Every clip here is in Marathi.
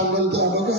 सांगल तर बघा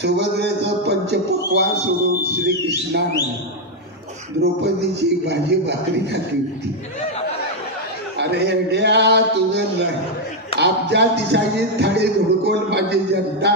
सुभद्रेचं पंचपक्वान सोडून श्रीकृष्णानं द्रौपदीची भाजी भाकरी खाल्ली होती. अरे द्या तुझं आपच्या दिशाची थाळी धुडकोल माझी जनता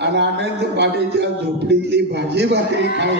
आणि आनंद पाटीलच्या झोपडीतली भाजी भाकरी खाऊ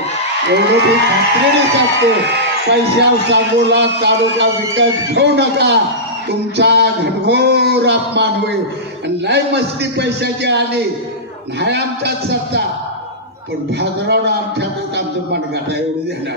एवढं मी खात्रीने सांगतो. पैशा सांगोला तालुका विकत घेऊ नका, तुमचा घनघोर अपमान होईल. आणि लय मस्ती पैशाची आली नाही आमच्यात सत्ता, पण भाजरावं आमच्यातच आमचं मनगाठा एवढं देणार.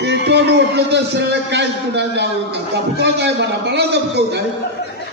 पेटवून उठलं तर सरळ काहीच कुठं जाऊ का दबकवत आहे, मला दबकवत आहे.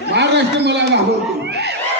महाराष्ट्र मला घाबरतो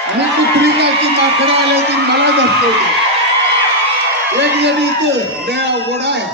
आणि दुसरी कालची माकडं आले की मला दबकवतो. एक जण इथं लय अवघड आहे,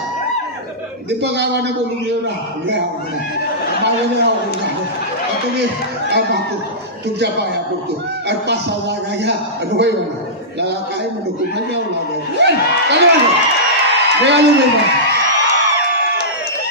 दीपक आबाने बोलून घेऊ ना लय अवघड आहे, माझं लय अवघड आहे. तुम्ही काय मागतो तुमच्या पाया पडतो आणि 5-6 जागा घ्या आणि होय म्हणा काय म्हणतो तुम्हाला घ्यावं लागेल.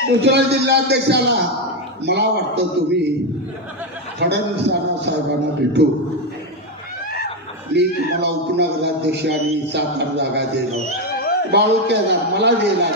दुसऱ्या जिल्हाध्यक्षाला मला वाटतं तुम्ही फडणवीस साहेबांना भेटू. मी तुम्हाला उपनगराध्यक्ष आणि 7-8 जागा देणार, बाळू केदार मला द्यायला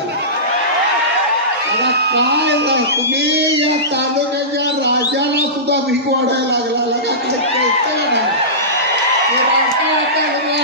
काय तुम्ही या तालुक्याच्या राजाला सुद्धा भीक वाढायला लागला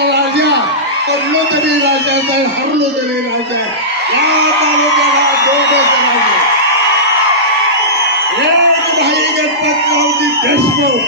राजा पडलो तरी राजाचा हरलो तरी राजा. या तालुक्याला 2च राजा, एक भाई गणपतरावजी देशमुख,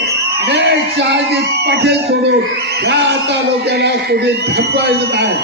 एक शहाजी पाटील सोडून या तालुक्याला कोणी धपवायचं नाही.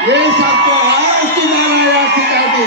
हे सांगतो आज तुम्हाला या ठिकाणी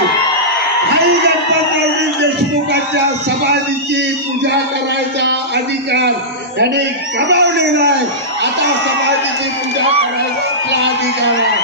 भाई गणपतरावजी देशमुखांच्या समाधीची पूजा करायचा अधिकार यांनी गमावलेला आहे. आता समाधीची पूजा करायचा आपला अधिकार आहे.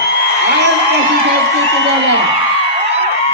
आजपासून सांगतो तुम्हाला,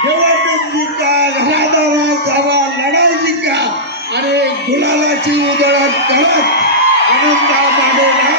निवडणूक जिंका, घरादारा जावा, लढाई जिंका आणि गुलालाची उधळण करत आनंदा मानवला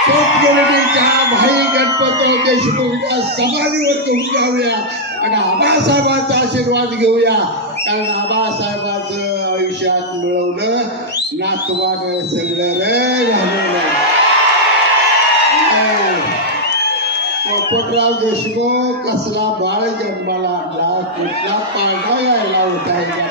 सोपगिरणीच्या भाई गणपतराव देशमुखच्या समाधीवर घेऊन जाऊया आणि आबासाहेबांचा आशीर्वाद घेऊया. कारण आबासाहेबांचं आयुष्यात मिळवलं नातवानं सगळं घालवलं. पोपटराव देशमुख कसला बाळ जन्माला आणला, कुठला पाळणा यायला उठायला